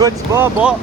Goods, bobo.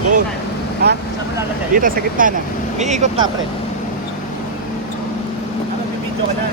Go. Ha? Saan mo lalagay? Dito sa gitna na. May ikot na, pre. Ano, bibidyo ka na?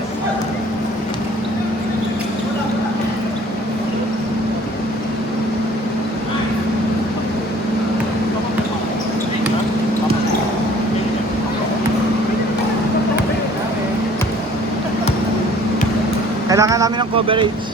Kailangan namin ng coverage.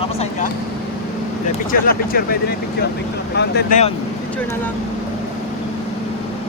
Papasign ka? Hindi, picture lang, picture. Pwede na yung picture. Counted na yun. Picture na lang.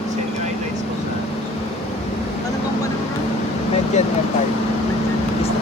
Send yung highlights mo sa... Anong company mo na? Medyan time.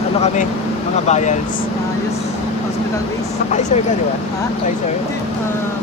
Ano kami? Mga vials. Yes. Hospital base. Sa Pfizer ka, di ba? Ha? Pfizer?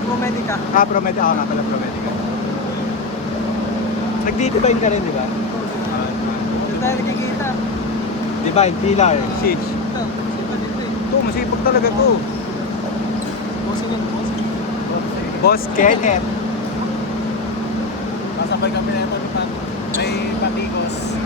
Promedica. Promedica. Ako nga pala, Promedica. Nag-divine ka rin, di ba? Doon tayo nakikita. Divine, Pilar, Siege. Ito. Sito dito eh. Ito, masipag talaga to. Bossing yun. Bossing. Boss Kenneth. Masabay kami na ito ni Pat. May patigos.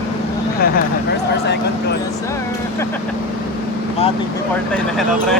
First or second goal. Yes, sir. Matik before time. Hello, pre.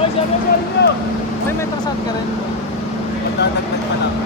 Hoy, sabi nyo! May metrosat ka rin. Magdadagdag pa lang.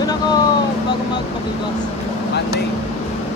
Doon ako bago magpatigos. Monday.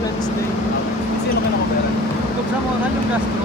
Wednesday. Sino ka nakapera? Kung sa mga yung gastro.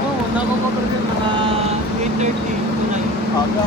Oo, nako-cover din mga 8:30 to 9. Aga.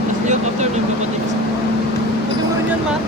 Tapos yung after nung papatigos. Pwede mo rin yan, man.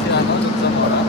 Sinano? Sa Mora?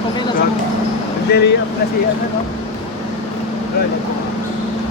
Okay na sa mga. Nag-delay up na siya, ano?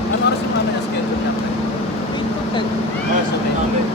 Ano oras yung mama niya schedule niya? 8 to 10. Ah, sabi namin.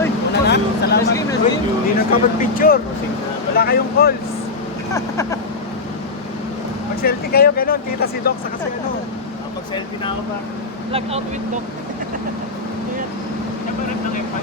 Ay, Una na, salamat. Uy, Hindi na ka mag-picture. Wala kayong calls. Mag-selfie kayo, ganun. Kita si Doc sa kasi ano. Pag-selfie na ako ba? Log out with Doc. Ayan. Nabarag ng F5.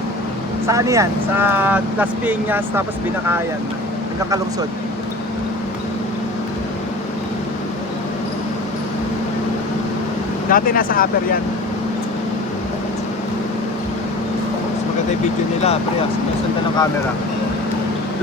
Saan yan? Sa Las Piñas, tapos Binakayan. Hanggang Kalungsod. Dati nasa upper yan. Mas maganda yung video nila, pre. Sumusundan ng camera.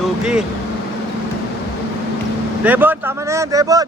Lugi. Devon, tama na yan, Devon!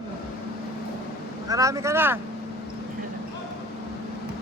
Marami ka na.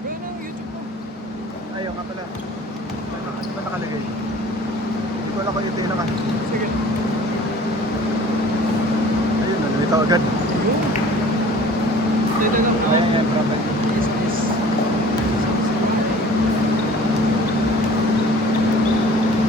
Ayun na yung YouTube mo. Ayaw nga pala. Ano ba nakalagay? Hindi ko alam kung yung tinaka. Sige. Ayun, nalito agad. Dito lang ako. Ayan, property. Yes, yes.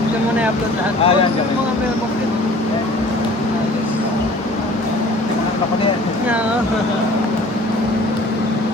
Diyan mo na i-upload lahat. Ah, yan, yan. Mga mailbox din. Ako na yan.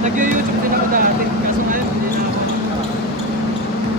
Nag-YouTube din ako dati. Kaso ngayon, hindi na ako.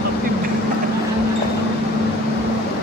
Active.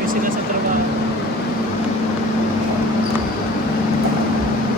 Busy na sa trabaho.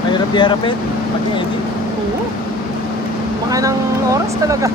Mahirap-hirapin. Pag-edit. Oo. Mga ilang oras talaga.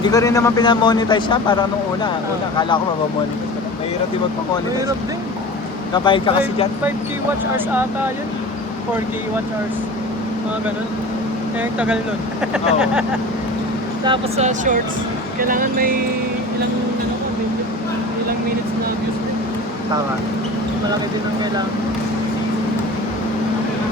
Hindi ko rin naman pinamonetize siya parang nung una. Akala ko mabamonetize ko. Mahirap din magpamonetize. Mahirap din. Kabayad ka kasi dyan. 5K watch hours ata yun. 4K watch hours. Mga ganun. Kaya yung tagal nun. Oo. Tapos sa shorts, kailangan may ilang ilang minutes na views din. Tama. Malaki din ang kailangan.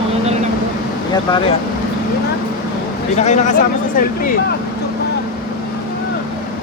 Ang na rin ako. Ingat pare ha. Hindi na kayo nakasama sa selfie.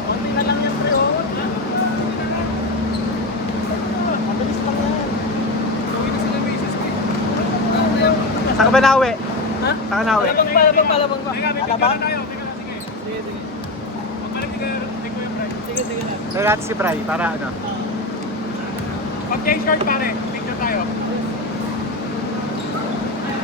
Konti na lang yan, pre. Mabilis lang yan. Gawin na sila basis ko. Saan ka ba nauwi? Ha? Saan ka nauwi? Palabang pa. Alabang? Sige, sige. Magkalim di ko yung price. Sige, sige lang. So natin si Bray para ano. Pag-change card pare, picture tayo.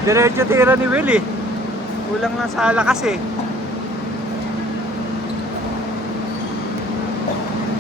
Diretso tira ni Willie. Kulang lang sa lakas eh.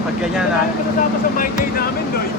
Pag ganyan na. Kasama sa my day namin, Doy.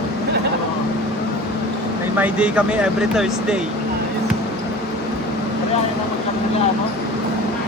May my day kami every Thursday. Kaya yung mga kapila, no?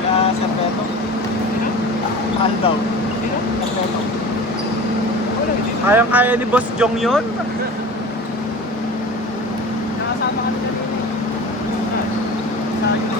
Kaya Sir Beto. Mahal daw. Sino? Sir Beto. Wala, hindi na. Kayang-kaya ni Boss Jong yun. Nakasama kami kanina. Sayang na.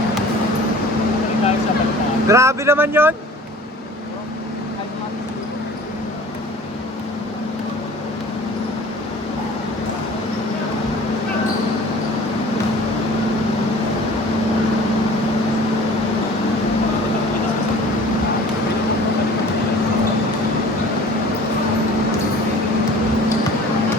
Balik tayo sa balitaan. Grabe naman yun.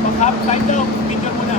Pag-half time daw, speaker muna.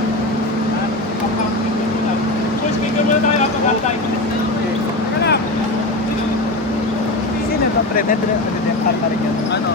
Pag-half speaker muna. So, speaker muna tayo pag-half time. Teka lang. Sino ito? Pre-med? Karma rin yun. Ano,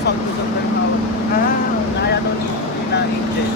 sound to sound na yung hawak. Ah, Naya daw ni na Angel.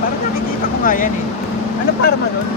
parang nakikita ko nga yan eh. Ano Parma nun?